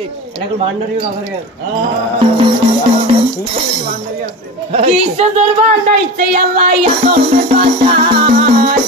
এটা কোন ভান্ডারি বাবার গান কি সুন্দর বানাইছে আল্লাহ ইয়া তোমরা বাজার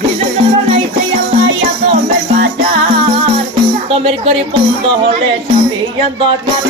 কি সুন্দর বানাইছে আল্লাহ ইয়া তোমরা বাজার তোমের করে বন্ধ হলে সবই অন্ধকার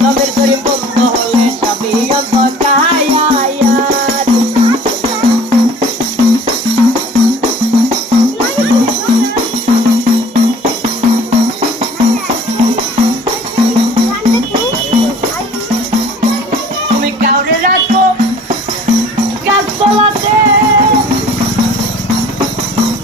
তোমের করে বন্ধ হলে সবই অন্ধকার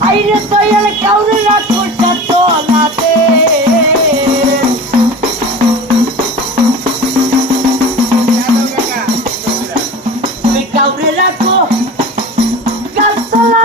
aire estoy al caure la cocha toda me caure la cocha toda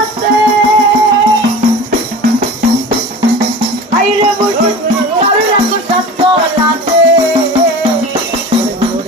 aire mucho caure la cocha toda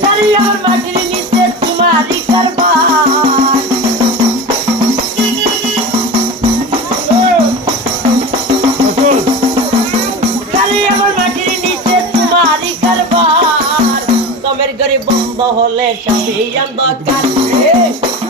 chariya magri nite tumhari karba गरीब बंद होले सभी अंधकार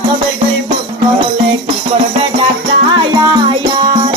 तमेर गरीब बंद होले की करबे डाका यार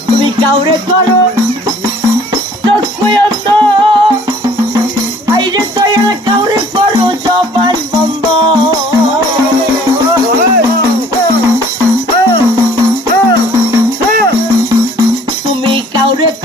তুমি কাউরে করো তো কইত আইরে দয়াল কাউরে করো জবান বন্ধ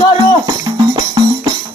করো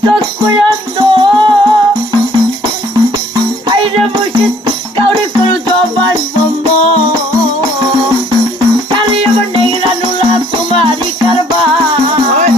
তো কইত আইরে বসে কাউরে করো জবান বন্ধ কালি আমার নেইরা নুলা তোমারি কারবার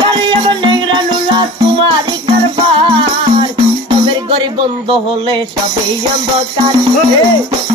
কালি আমার নেইরা নুলা তোমারি কারবার তোমের গরিব বন্ধ হলে সবই অন্ধকার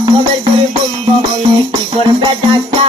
তোমের গরিব বন্ধ হলে কি করবে ডাকা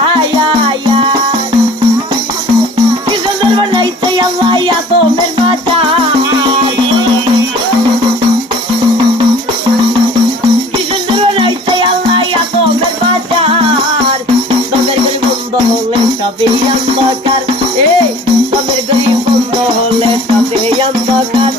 কি সুন্দর বানাইছে আল্লাহ ইয়া তোমের বাজার কি সুন্দর বানাইছে আল্লাহ ইয়া তোমের বাজার তোমের গরিব বন্ধ হলে সবই অন্ধকার তোমের গরিব বন্ধ হলে সবই অন্ধকার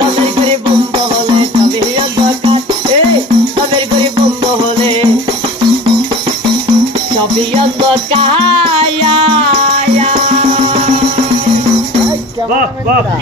তোমের গরিব বন্ধ হলে সবই অন্ধকার তোমের গরিব বন্ধ হলে সবই অন্ধকার